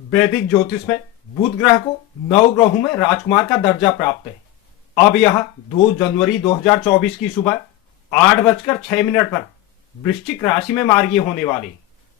वैदिक ज्योतिष में बुध ग्रह को नवग्रहों में राजकुमार का दर्जा प्राप्त है। अब यह 2 जनवरी 2024 की सुबह 8:06 पर वृश्चिक राशि में मार्गी होने वाले।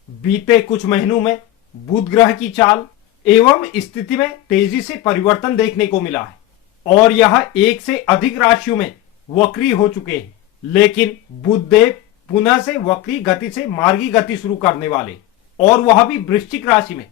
बीते कुछ महीनों में बुध ग्रह की चाल एवं स्थिति में तेजी से परिवर्तन देखने को मिला है और यह एक से अधिक राशियों में वक्री हो चुके हैं, लेकिन बुध देव पुनः से वक्री गति से मार्गी गति शुरू करने वाले और वह भी वृश्चिक राशि में।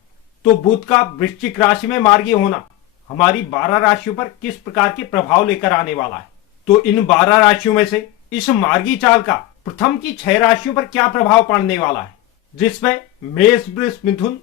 तो बुध का वृश्चिक राशि में मार्गी होना हमारी 12 राशियों पर किस प्रकार के प्रभाव लेकर आने वाला है, तो इन 12 राशियों में से इस मार्गी चाल का प्रथम की 6 राशियों पर क्या प्रभाव पड़ने वाला है, जिसमें मेष वृष मिथुन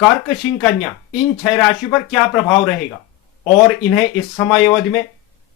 कर्क सिंह कन्या इन 6 राशियों पर क्या प्रभाव रहेगा और इन्हें इस समय अवधि में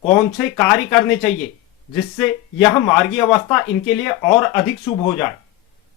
कौन से कार्य करने चाहिए जिससे यह मार्गी अवस्था इनके लिए और अधिक शुभ हो जाए।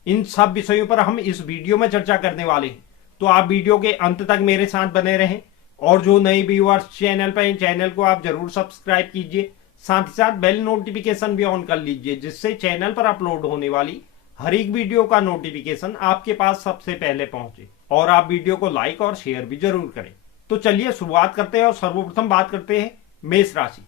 इन सब विषयों पर हम इस वीडियो में चर्चा करने वाले हैं, तो आप वीडियो के अंत तक मेरे साथ बने रहें और जो नए व्यूअर्स चैनल पर हैं चैनल को आप जरूर सब्सक्राइब कीजिए, साथ ही साथ बेल नोटिफिकेशन भी ऑन कर लीजिए जिससे चैनल पर अपलोड होने वाली हर एक वीडियो का नोटिफिकेशन आपके पास सबसे पहले पहुंचे और आप वीडियो को लाइक और शेयर भी जरूर करें। तो चलिए शुरुआत करते हैं और सर्वप्रथम बात करते हैं मेष राशि।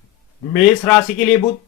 मेष राशि के लिए बुध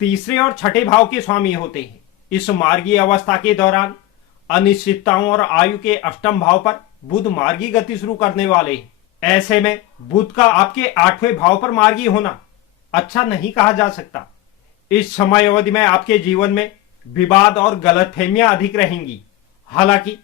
तीसरे और छठे भाव के स्वामी होते हैं। इस मार्गी अवस्था के दौरान अनिश्चितताओं और आयु के अष्टम भाव पर बुध मार्गी गति शुरू करने वाले हैं। ऐसे में बुध का आपके 8वें भाव पर मार्गी होना अच्छा नहीं कहा जा सकता। इस समय अवधि में आपके जीवन में विवाद और गलतफहमियां अधिक रहेंगी। हालांकि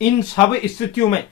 इन सब स्थितियों में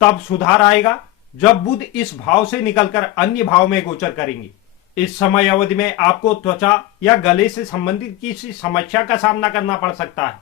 तब सुधार आएगा जब बुध इस भाव से निकलकर अन्य भाव में गोचर करेंगे। इस समय अवधि में आपको त्वचा या गले से संबंधित किसी समस्या का सामना करना पड़ सकता है।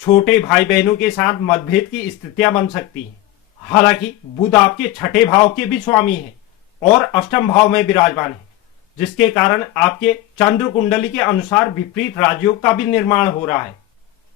छोटे भाई बहनों के साथ मतभेद की स्थितियां बन सकती हैं। हालांकि बुध आपके छठे भाव के भी स्वामी है और अष्टम भाव में विराजमान है, जिसके कारण आपके चंद्र कुंडली के अनुसार विपरीत राजयोग का भी निर्माण हो रहा है,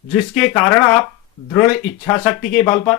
जिसके कारण आप दृढ़ इच्छा शक्ति के बल पर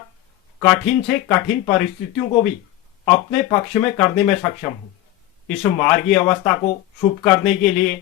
कठिन से कठिन परिस्थितियों को भी अपने पक्ष में करने में सक्षम हो। इस मार्गी अवस्था को शुभ करने के लिए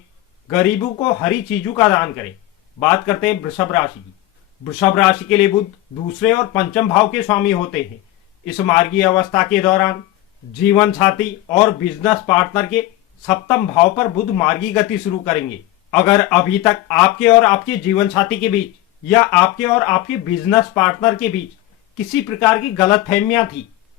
गरीबों को हरी चीजों का दान करें। बात करते हैं वृषभ राशि की। वृषभ राशि के लिए बुध दूसरे और पंचम भाव के स्वामी होते हैं। इस मार्गी अवस्था के दौरान जीवन साथी और बिजनेस पार्टनर के सप्तम भाव पर बुध मार्गी गति शुरू करेंगे। अगर अभी तक आपके और आपके जीवन साथी के बीच या आपके और आपके बिजनेस पार्टनर के बीच किसी प्रकार की गलतफहमियां थी,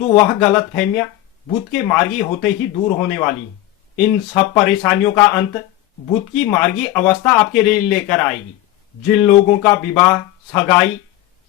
तो वह गलतफहमियां बुध के मार्गी होते ही दूर होने वाली हैं। इन सब परेशानियों का अंत बुध की मार्गी अवस्था आपके लिए लेकर आएगी। जिन लोगों का विवाह, सगाई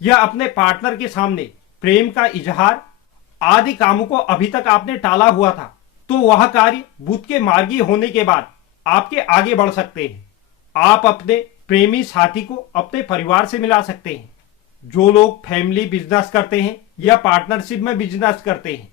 या अपने पार्टनर के सामने प्रेम का इजहार आदि कामों को अभी तक आपने टाला हुआ था, तो वह कार्य बुध के मार्गी होने के बाद आपके आगे बढ़ सकते हैं। आप अपने प्रेमी साथी को अपने परिवार से मिला सकते हैं। जो लोग फैमिली बिजनेस करते हैं या पार्टनरशिप में बिजनेस करते हैं,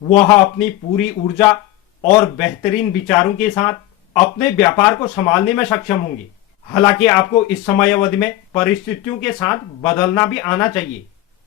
वह अपनी पूरी ऊर्जा और बेहतरीन विचारों के साथ अपने व्यापार को संभालने में सक्षम होंगे। हालांकि आपको इस समय अवधि में परिस्थितियों के साथ बदलना भी आना चाहिए,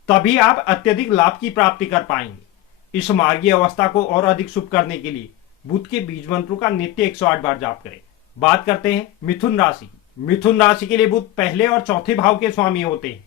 तभी आप अत्यधिक लाभ की प्राप्ति कर पाएंगे। इस मार्गी अवस्था को और अधिक शुभ करने के लिए बुध के बीज मंत्रों का नित्य 108 बार जाप करें। बात करते हैं मिथुन राशि। मिथुन राशि के लिए बुध पहले और चौथे भाव के स्वामी होते हैं।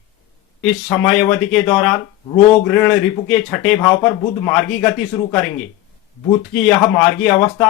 इस समय अवधि के दौरान रोग ऋण रिपु के छठे भाव पर बुध मार्गी गति शुरू करेंगे। बुध की यह मार्गी अवस्था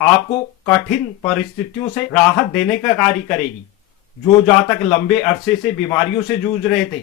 आपको कठिन परिस्थितियों से राहत देने का कार्य करेगी। जो जातक लंबे अरसे से बीमारियों से जूझ रहे थे,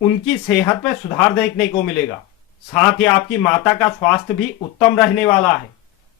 उनकी सेहत में सुधार देखने को मिलेगा। साथ ही आपकी माता का स्वास्थ्य भी उत्तम रहने वाला है।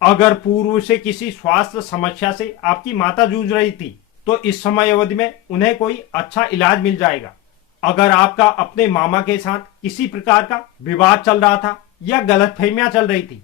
अगर पूर्व से किसी स्वास्थ्य समस्या से आपकी माता जूझ रही थी, तो इस समय अवधि में उन्हें कोई अच्छा इलाज मिल जाएगा। अगर आपका अपने मामा के साथ किसी प्रकार का विवाद चल रहा था या गलतफहमियां चल रही थी,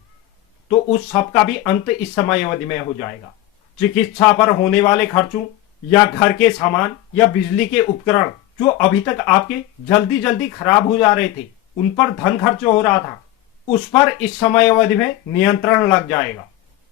तो उस सब का भी अंत इस समय अवधि में हो जाएगा। चिकित्सा पर होने वाले खर्चों या घर के सामान या बिजली के उपकरण जो अभी तक आपके जल्दी जल्दी खराब हो जा रहे थे, उन पर धन खर्च हो रहा था, उस पर इस समय अवधि में नियंत्रण लग जाएगा।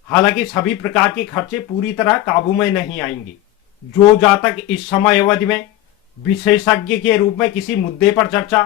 हालांकि सभी प्रकार के खर्चे पूरी तरह काबू में नहीं आएंगे। जो जातक इस समय अवधि में विशेषज्ञ के रूप में किसी मुद्दे पर चर्चा,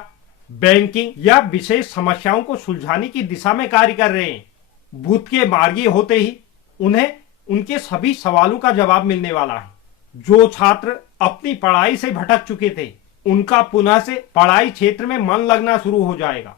बैंकिंग या विशेष समस्याओं को सुलझाने की दिशा में कार्य कर रहे हैं, बुध के मार्गी होते ही उन्हें उनके सभी सवालों का जवाब मिलने वाला है। जो छात्र अपनी पढ़ाई से भटक चुके थे, उनका पुनः से पढ़ाई क्षेत्र में मन लगना शुरू हो जाएगा।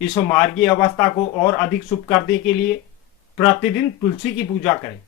इस मार्गीय अवस्था को और अधिक शुभ करने के लिए प्रतिदिन तुलसी की पूजा करें।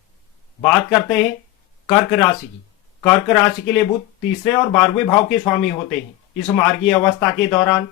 बात करते हैं कर्क राशि की। कर्क राशि के लिए बुध तीसरे और 12वें भाव के स्वामी होते हैं। इस मार्गीय अवस्था के दौरान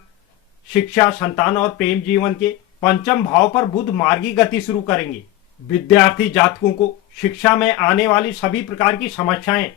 शिक्षा, संतान और प्रेम जीवन के पंचम भाव पर बुध मार्गी गति शुरू करेंगे। विद्यार्थी जातकों को शिक्षा में आने वाली सभी प्रकार की समस्याएं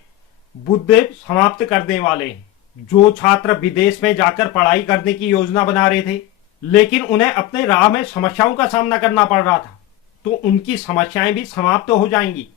बुधदेव समाप्त करने वाले हैं। जो छात्र विदेश में जाकर पढ़ाई करने की योजना बना रहे थे लेकिन उन्हें अपने राह में समस्याओं का सामना करना पड़ रहा था, तो उनकी समस्याएं भी समाप्त हो जाएंगी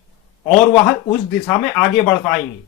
और वह उस दिशा में आगे बढ़ पाएंगे।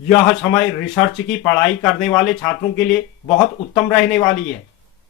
यह समय रिसर्च की पढ़ाई करने वाले छात्रों के लिए बहुत उत्तम रहने वाली है।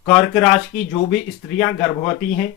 कर्क राशि की जो भी स्त्रियां गर्भवती हैं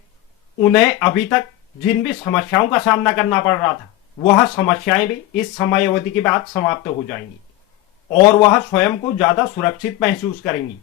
उन्हें अभी तक जिन भी समस्याओं का सामना करना पड़ रहा था वह समस्याएं भी इस समय अवधि के बाद समाप्त हो जाएंगी और वह स्वयं को ज्यादा सुरक्षित महसूस करेंगी।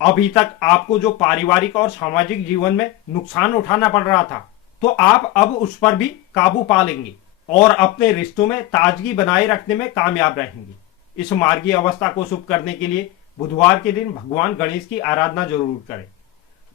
अभी तक आपको जो पारिवारिक और सामाजिक जीवन में नुकसान उठाना पड़ रहा था तो आप अब उस पर भी काबू पा लेंगे और अपने रिश्तों में ताजगी बनाए रखने में कामयाब रहेंगे। इस मार्गीय अवस्था को शुभ करने के लिए बुधवार के दिन भगवान गणेश की आराधना जरूर करें।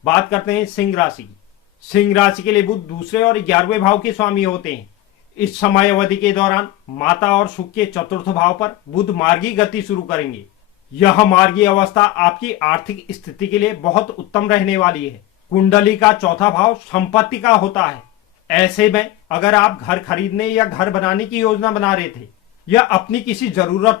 बात करते हैं सिंह राशि की। सिंह राशि के लिए बुध दूसरे और 11वें भाव के स्वामी होते हैं। इस समय अवधि के दौरान माता और सुख के चतुर्थ भाव पर बुध मार्गी गति शुरू करेंगे। यह मार्गीय अवस्था आपकी आर्थिक स्थिति के लिए बहुत उत्तम रहने वाली है। कुंडली का चौथा भाव संपत्ति का होता है। ऐसे में अगर आप घर खरीदने या घर बनाने की योजना बना रहे थे या अपनी किसी जरूरत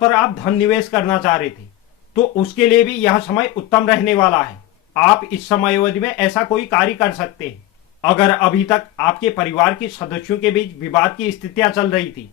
पर आप धन निवेश करना चाह रहे थे तो उसके लिए भी यह समय उत्तम रहने वाला है। आप इस समय अवधि में ऐसा कोई कार्य कर सकते हैं। अगर अभी तक आपके परिवार के सदस्यों के बीच विवाद की स्थितियां चल रही थी,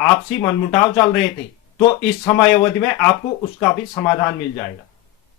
आपसी मनमुटाव चल रहे थे, तो इस समय अवधि में आपको उसका भी समाधान मिल जाएगा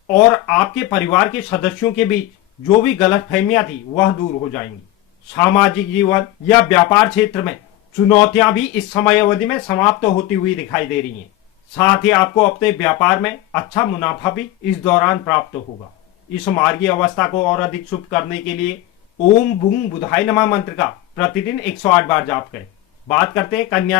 और आपके परिवार के सदस्यों के बीच जो भी गलतफहमियां थी वह दूर हो जाएंगी। सामाजिक जीवन या व्यापार क्षेत्र में चुनौतियां भी इस समय अवधि में समाप्त होती हुई दिखाई दे रही हैं। साथ ही आपको अपने व्यापार में अच्छा मुनाफा भी इस दौरान प्राप्त होगा। इस मार्गीय अवस्था को और अधिक शुभ करने के लिए ओम बुंग बुधाय नमः मंत्र का प्रतिदिन 108 बार जाप करें। बात करते हैं कन्या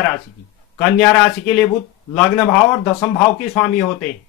राशि की। कन्या राशि के लिए बुध लग्न भाव और दशम भाव के स्वामी होते हैं।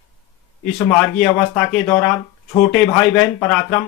इस मार्गीय अवस्था के दौरान छोटे भाई बहन पराक्रम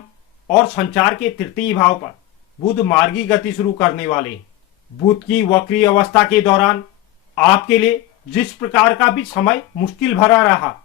और संचार के तृतीय भाव पर बुध मार्गी गति शुरू करने वाले हैं। बुध की वक्री अवस्था के दौरान आपके लिए जिस प्रकार का भी समय मुश्किल भरा रहा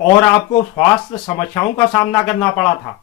और आपको स्वास्थ्य समस्याओं का सामना करना पड़ा था,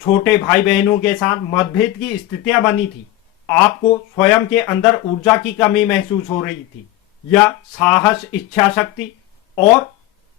छोटे भाई बहनों के साथ मतभेद की स्थितियां बनी थी, आपको स्वयं के अंदर ऊर्जा की कमी महसूस हो रही थी या साहस, इच्छा शक्ति और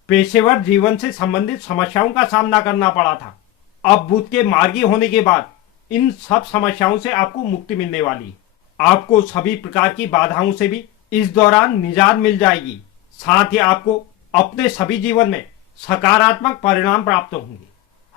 पेशेवर जीवन से संबंधित समस्याओं का सामना करना पड़ा था। अब बुध के मार्गी होने के बाद इन सब समस्याओं से आपको मुक्ति मिलने वाली है। आपको सभी प्रकार की बाधाओं से भी इस दौरान निजात मिल जाएगी। साथ ही आपको अपने सभी जीवन में सकारात्मक परिणाम प्राप्त होंगे।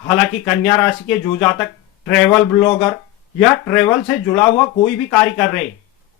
हालांकि कन्या राशि के जो जातक ट्रेवल ब्लॉगर या ट्रेवल से जुड़ा हुआ कोई भी कार्य कर रहे हैं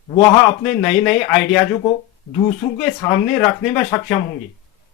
वह अपने नए नए आइडियाजों को दूसरों के सामने रखने में सक्षम होंगे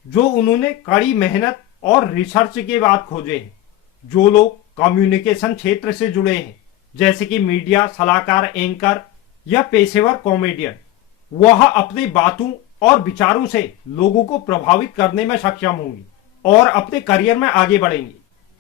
जो उन्होंने कड़ी मेहनत और रिसर्च के बाद खोजे हैं। जो लोग कम्युनिकेशन क्षेत्र से जुड़े हैं जैसे कि मीडिया सलाहकार, एंकर या पेशेवर कॉमेडियन, वह अपनी बातों और विचारों से लोगों को प्रभावित करने में सक्षम होंगे और अपने करियर में आगे बढ़ेंगे।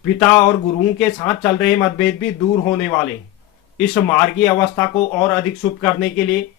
पिता और गुरुओं के साथ चल रहे मतभेद भी दूर होने वाले हैं। इस मार्गीय अवस्था को और अधिक शुभ करने के लिए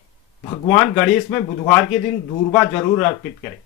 भगवान गणेश में बुधवार के दिन दूर्वा जरूर अर्पित करें।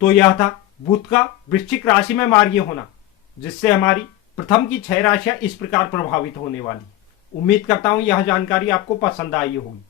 तो यह था बुध का वृश्चिक राशि में मार्गीय होना, जिससे हमारी प्रथम की 6 राशियां इस प्रकार प्रभावित होने वाली। उम्मीद करता हूं यह जानकारी आपको पसंद आई होगी।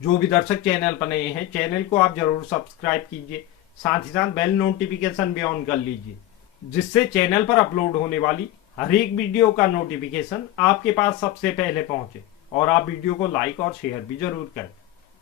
जो भी दर्शक चैनल पर नए हैं, चैनल को आप जरूर सब्सक्राइब कीजिए, साथ ही साथ बेल नोटिफिकेशन भी ऑन कर लीजिए, जिससे चैनल पर अपलोड होने वाली हर एक वीडियो का नोटिफिकेशन आपके पास सबसे पहले पहुंचे और आप वीडियो को लाइक और शेयर भी जरूर करें।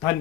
धन्यवाद।